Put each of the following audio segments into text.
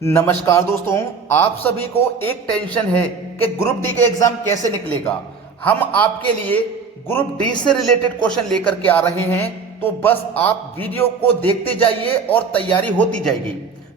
नमस्कार दोस्तों, आप सभी को एक टेंशन है कि ग्रुप डी के एग्जाम कैसे निकलेगा। हम आपके लिए ग्रुप डी से रिलेटेड क्वेश्चन लेकर के आ रहे हैं, तो बस आप वीडियो को देखते जाइए और तैयारी होती जाएगी।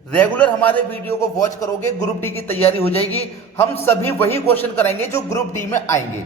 रेगुलर हमारे वीडियो को वॉच करोगे, ग्रुप डी की तैयारी हो जाएगी। हम सभी वही क्वेश्चन कराएंगे जो ग्रुप डी में आएंगे।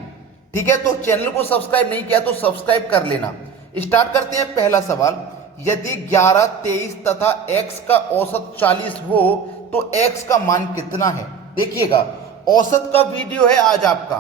ठीक है, तो चैनल को सब्सक्राइब नहीं किया तो सब्सक्राइब कर लेना। स्टार्ट करते हैं। पहला सवाल, यदि 11, 23 तथा x का औसत 40 हो तो x का मान कितना है। देखिएगा, औसत का वीडियो है आज आपका,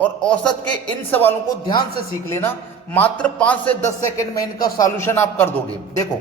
और औसत के इन सवालों को ध्यान से सीख लेना। मात्र 5 से 10 सेकंड में इनका सॉल्यूशन आप कर दोगे। देखो,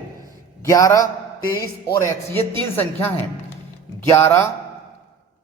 11, 23 और x ये तीन संख्या हैं। 11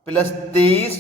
प्लस 23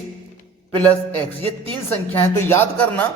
प्लस x ये तीन संख्या हैं। तो याद करना,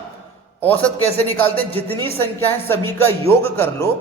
औसत कैसे निकालते हैं, जितनी संख्या है सभी का योग कर लो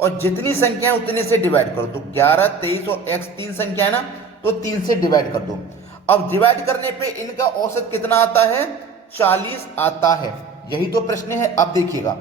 और जितनी संख्या है उतने से डिवाइड करो। तो 11, 23 और x तीन संख्या है ना, तो 3 से डिवाइड कर दो। अब डिवाइड करने पे इनका औसत कितना आता है, 40 आता है। यही तो प्रश्न है। अब देखिएगा,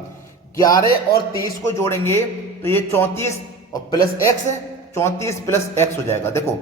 11 और 23 को जोड़ेंगे तो ये 34 और प्लस x है, 34 प्लस x हो जाएगा। देखो,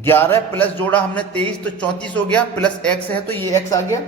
11 प्लस जोड़ा हमने 23 तो 34 हो गया, प्लस x है तो ये x आ गया।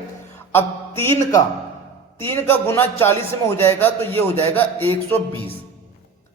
अब 3 का गुना 40 में हो जाएगा तो ये हो जाएगा 120।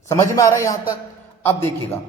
समझ में आ रहा है यहां तक। अब देखिएगा,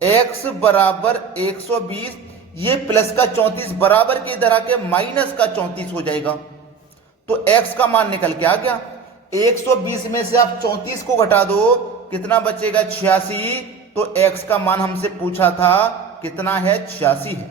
x बराबर 120, ये प्लस का 34 बराबर के इधर आके माइनस का 34 हो जाएगा। तो x का मान निकल के आ गया। 120 में से आप 34 को घटा दो, कितना बचेगा, 86। तो x का मान हमसे पूछा था कितना है, 86 है।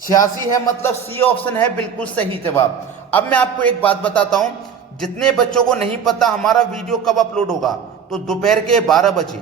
86 है, मतलब सी ऑप्शन है बिल्कुल सही जवाब। अब मैं आपको एक बात बताता हूं, जितने बच्चों को नहीं पता हमारा वीडियो कब अपलोड होगा, तो दोपहर के 12 बजे,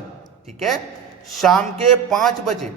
ठीक है, शाम के 5 बजे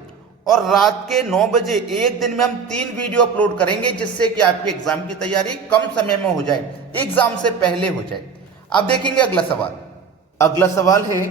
और रात के 9 बजे। एक दिन में हम 3 वीडियो अपलोड करेंगे, जिससे कि आपके एग्जाम की तैयारी कम समय में हो जाए, एग्जाम से पहले हो जाए। अब देखेंगे अगला सवाल। अगला सवाल है,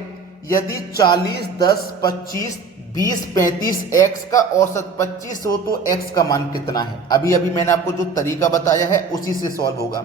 यदि 40, 10, 25, 20, 35 x का औसत 25 हो तो x का मान कितना है। अभी अभी मैंने आपको जो तरीका बताया है उसी से सॉल्व होगा।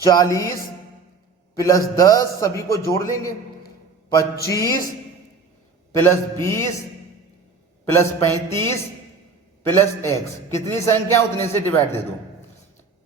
40 प्लस 10 सभी को जोड़ लेंगे, 25 प्लस 20 प्लस 35 प्लस x, कितनी संख्या उतने से डिवाइड दे दो।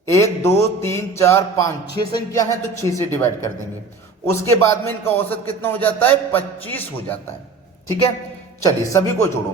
1, 2, 3, 4, 5, 6 संख्या है तो 6 से डिवाइड कर देंगे। उसके बाद में इनका औसत कितना हो जाता है, 25 हो जाता है। ठीक है, चलिए सभी को जोड़ो।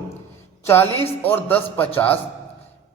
40 और 10 50,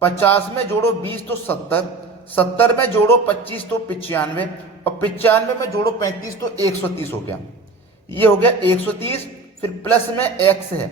50 में जोड़ो 20 तो 70, 70 में जोड़ो 25 तो 95, और 95 में जोड़ो 35 तो 130 हो गया। ये हो गया 130। फिर प्लस में x है,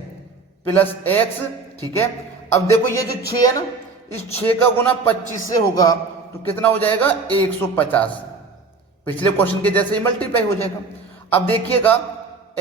प्लस x। ठीक है, अब देखो ये जो 6 है ना, इस 6 का गुना 25 से होगा तो कितना हो जाएगा, 150। पिछले क्वेश्चन के जैसे ही मल्टीप्लाई हो जाएगा। अब देखिएगा,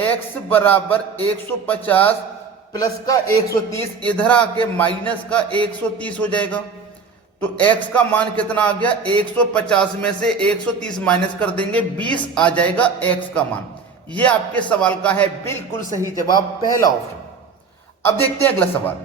x बराबर 150 प्लस का 130, इधर आके माइनस का 130 हो जाएगा। तो x का मान कितना आ गया, 150 में से 130 माइनस कर देंगे, 20 आ जाएगा x का मान। ये आपके सवाल का है बिल्कुल सही जवाब, पहला ऑप्शन। अब देखते हैं अगला सवाल।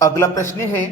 अगला प्रश्न है,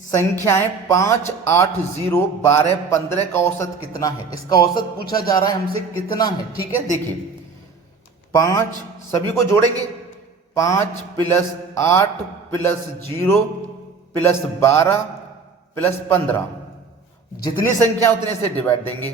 संख्याएं 5, 8, 0, 12, 15 का औसत कितना है। इसका औसत पूछा जा रहा है हमसे कितना है। ठीक है, देखिए 5 सभी को जोड़ेंगे, 5 प्लस 8 प्लस 0 प्लस 12 प्लस 15, जितनी संख्या उतने से डिवाइड देंगे।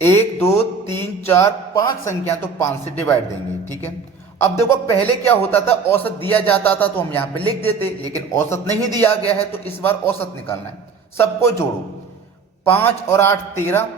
1, 2, 3, 4, 5 संख्या तो 5 से डिवाइड देंगे। ठीक है, अब देखो पहले क्या होता था, औसत दिया जाता था तो हम यहां पे लिख देते, लेकिन औसत नहीं दिया गया है तो इस बार औसत निकालना है। सबको जोड़ो, 5 और 8 13,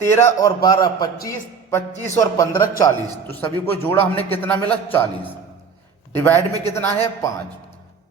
13 और 12 25, 25 और 15 40। तो सभी को जोड़ा हमने, कितना मिला, 40। डिवाइड में कितना है, 5,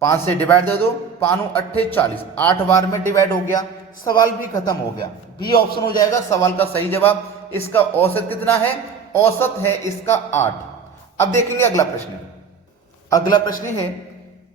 5 से डिवाइड दे दो, 5 8 40, 8 बार में डिवाइड हो गया, सवाल भी खत्म हो गया। बी ऑप्शन हो जाएगा सवाल का सही जवाब। इसका औसत कितना है, औसत है इसका 8। अब देखेंगे अगला प्रश्न। अगला प्रश्न है,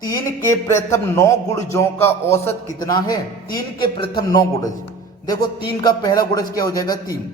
3 के प्रथम 9 गुणजों का औसत कितना है। 3 के प्रथम 9 गुणज, देखो 3 का पहला गुणज क्या हो जाएगा, 3,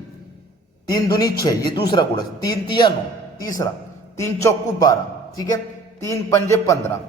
3 दूनी 6, ये दूसरा गुणज, 3 तिया 9 तीसरा, 3 चौकू 12, ठीक है, 3 पंजे 15,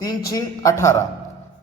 3 छिंग 18,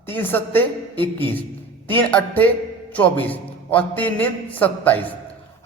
3 सत्ते 21, 3 अट्ठे 24 और 3 नीम 27।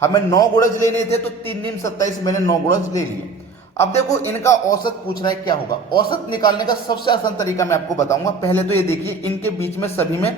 हमें 9 गुणज लेने थे तो 3 नीम 27, मैंने 9 गुणज ले लिए। अब देखो इनका औसत पूछ रहा है, क्या होगा औसत निकालने का सबसे आसान तरीका मैं आपको बताऊंगा। पहले तो ये देखिए इनके बीच में सभी में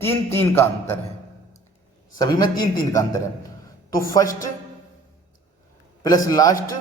3-3 का अंतर है, सभी में 3-3 का अंतर है। तो first plus last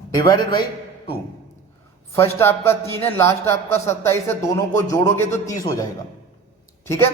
divided by 2। First आपका 3 है, लास्ट आपका 27 है, दोनों को जोड़ोगे तो 30 हो जाएगा, ठीक है।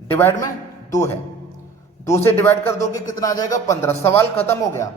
डिवाइड में 2 है, 2 से डिवाइड कर दोगे कितना आ जाएगा 15। सवाल खत्म हो गया।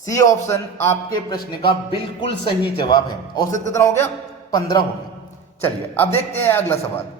सी ऑप्शन आपके प्रश्न का बिल्कुल सही जवाब है। औसत कितना हो गया 15 हो गया। चलिए अब देखते हैं अगला सवाल।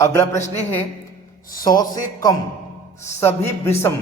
अगला प्रश्न है 100 से कम सभी विषम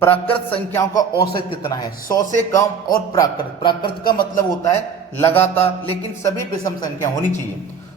प्राकृत संख्याओं का औसत कितना है। 100 से कम और प्राकृत, प्राकृत का मतलब होता है लगातार, लेकिन सभी विषम संख्या होनी चाहिए।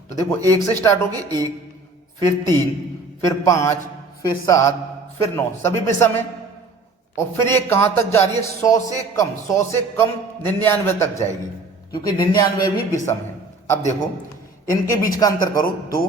तो देखो 1 से स्टार्ट होगी 1, फिर 3, फिर 5, फिर 7, फिर 9, सभी विषम है। और फिर ये कहां तक जा रही है 100 से कम, 100 से कम 99 तक जाएगी, क्योंकि 99 भी विषम है। अब देखो इनके बीच का अंतर करो 2,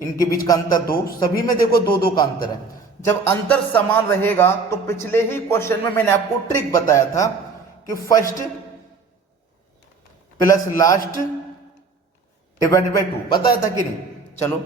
इनके बीच का अंतर 2, सभी में देखो 2-2 का अंतर है। जब अंतर समान रहेगा तो पिछले ही क्वेश्चन में मैंने आपको ट्रिक बताया था कि first plus last divided by 2, बताया था कि नहीं। चलो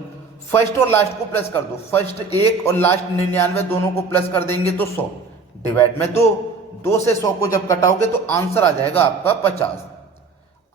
फर्स्ट और लास्ट को प्लस कर दो, फर्स्ट 1 और लास्ट 99, दोनों को प्लस कर देंगे तो 100 डिवाइड में 2 से 100 को जब कटाओगे तो आंसर आ जाएगा आपका 50।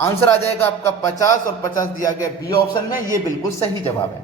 आंसर आ जाएगा आपका 50 और 50 दिया गया बी ऑप्शन में, ये बिल्कुल सही जवाब है।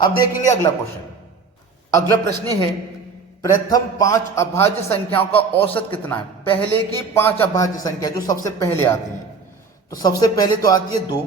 अब देखेंगे अगला क्वेश्चन। अगला प्रश्न है प्रथम 5 अभाज्य संख्याओं का औसत कितना है। पहले की 5 अभाज्य संख्या जो सबसे पहले आती है, तो सबसे पहले तो आती है 2,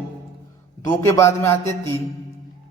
2 के बाद में आती है 3,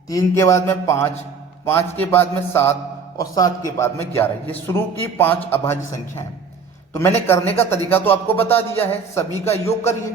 3 के बाद में 5, 5 के बाद में 7 और 7 के बाद में 11। ये शुरू की 5 अभाज्य संख्या है। तो मैंने करने का तरीका तो आपको बता दिया है, सभी का योग करिए,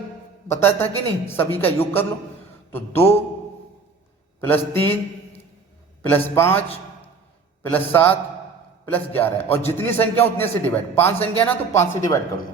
बताया था कि नहीं, सभी का योग कर लो। तो 2 प्लस 3 प्लस 5 प्लस 7 प्लस 11, और जितनी संख्या उतने से डिवाइड, 5 संख्या ना तो 5 से डिवाइड कर दो।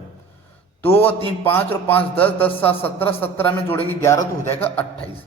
2 और 3 5 और 5 10, 10 7 17, 17 में जोड़ेंगे 11 तो हो जाएगा 28,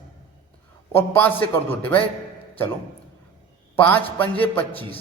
और 5 से कर दो डिवाइड। चलो 5 पंजे 25,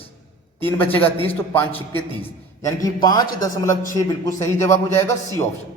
3 बचेगा 30, तो 5 छिक्के 30, यानी कि 5.6 बिल्कुल सही जवाब हो जाएगा सी ऑप्शन।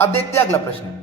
अब देखते हैं अगला प्रश्न।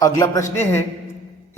अगला प्रश्न है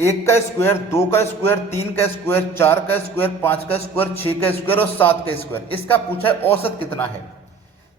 1 का स्क्वायर, 2 का स्क्वायर, 3 का स्क्वायर, 4 का स्क्वायर, 5 का स्क्वायर, 6 का स्क्वायर और 7 का स्क्वायर। इसका पूछा है औसत कितना है।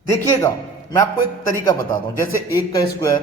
देखिएगा मैं आपको एक तरीका बता दूं, जैसे 1 का स्क्वायर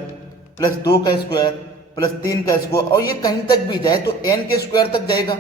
प्लस 2 का स्क्वायर प्लस 3 का स्क्वायर, और ये कहीं तक भी जाए तो n के स्क्वायर तक जाएगा।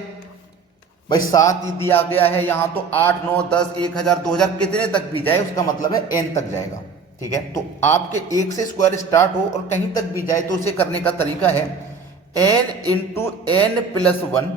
भाई 7 दिया गया है यहाँ, तो 8 9 10 1000 2000 कितने तक भी जाए उसका मतलब है n तक जाएगा, ठीक है। तो आपके 1 से स्क्वायर स्टार्ट हो और कहीं तक भी जाए तो उसे करने का तरीका है n into n plus 1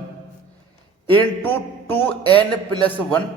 into 2n plus 1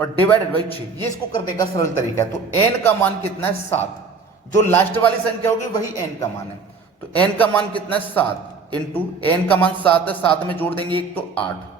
और डिवाइडेड बाई 6। ये इसको करने का सरल तरीका है। तो n का मान कितना है 7, जो लास्ट वाली संख्या होगी वही n का मान है। तो n का मान कितना है 7 इंटू n का मान 7 है, 7 में जोड़ देंगे 1 तो 8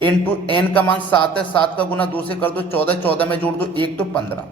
इंटू n का मान 7 है, 7 का गुना 2 से कर दो 14, 14 में जोड़ दो 1 तो 15,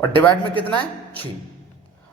और डिवाइड में कितना है 6।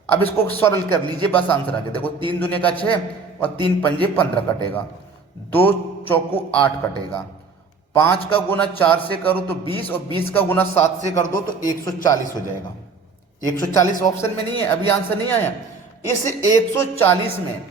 अब इसको सरल कर लीजिए, बस आंसर आ गया। देखो 3 दूने का 6 और 3 पंजे 15 कटेगा, 2 चौको 8 कटेगा, 5 का गुना 4 से करो तो 20, और 20 का गुना 7 से कर दो तो 140 हो जाएगा। 140 ऑप्शन में नहीं है, अभी आंसर नहीं आया। इस 140 में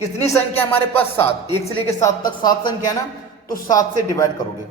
कितनी संख्या हमारे पास 7, 1 से लेकर 7 तक 7 संख्या ना, तो 7 से डिवाइड करोगे,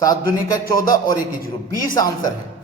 7 दूनी का 14 और 1 0, 20 आंसर है।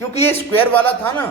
क्योंकि ये स्क्वायर वाला था ना,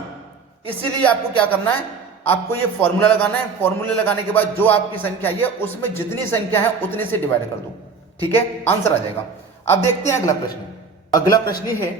इसीलिए आपको क्या करना है, आपको ये फॉर्मूला लगाना है। फॉर्मूले लगाने के बाद जो आपकी संख्या है उसमें जितनी संख्या है उतने से डिवाइड कर दो, ठीक है, आंसर आ जाएगा। अब देखते हैं अगला प्रश्न। अगला प्रश्न है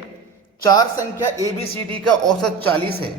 4 संख्या ABCD का औसत 40 है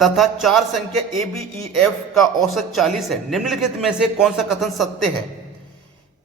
तथा 4 संख्या ABEF का औसत 40 है। निम्नलिखित में से कौन सा कथन सत्य है।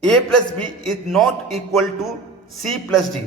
A plus B is not equal to C plus D,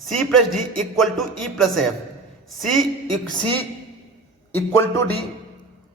C plus D equal to E plus F, C equal to D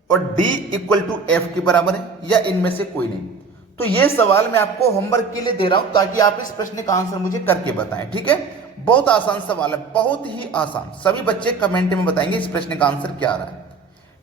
और D इक्वल टू F के बराबर है, या इनमें से कोई नहीं। तो ये सवाल मैं आपको होमवर्क के लिए दे रहा हूं ताकि आप इस प्रश्न का आंसर मुझे करके बताएं, ठीक है। बहुत आसान सवाल है, बहुत ही आसान। सभी बच्चे कमेंट में बताएंगे इस प्रश्न का आंसर क्या आ रहा है,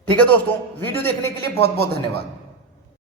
ठीक है दोस्तों। वीडियो देखने के लिए बहुत बहुत धन्यवाद।